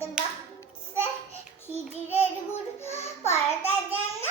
একটা বাক্সে খেজুরের গুড় পরোটার জন্য,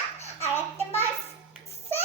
আর একটা বাক্সে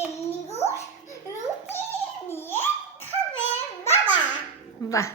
এমনি গুড় রুটি দিয়ে খাবে বাবা। বাহ,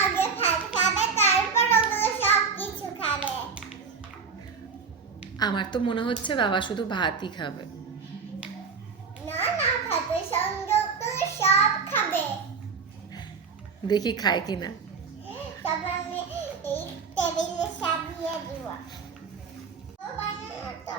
আগে ভাত খাবে, তারপর ওগুলো সব কিছু খাবে। আমার তো মনে হচ্ছে বাবা শুধু ভাতই খাবে। না না, ভাতের সঙ্গে ওগুলো সব খাবে। দেখি খায় কিনা। তারপর আমি এই টেবিলে সাজিয়ে দিব। তো বানানো তো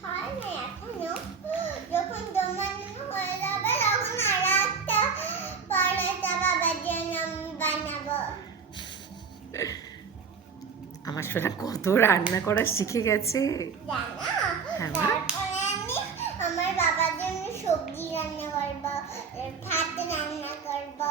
হয় না এখনো। যখন জমানো হয়ে যাবে তখন আর একটা পরোটা বাবার জন্য আমি বানাবো। আমার সোনা কত রান্না করা শিখে গেছে। জানো, হ্যাঁ মা। তারপরে আমি আমার বাবার জন্য সবজি রান্না করবো, ভাত রান্না করবো,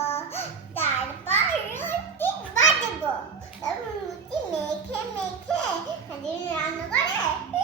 তারপর রুটি বানাবো। তারপর রুটি মেখে মেখে সেদিন রান্না করে একটা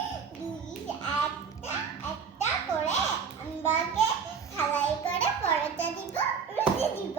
একটা করে আমি বাবাকে থালাই করে পরোটা দিব, রুটি দিব।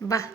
বাহ,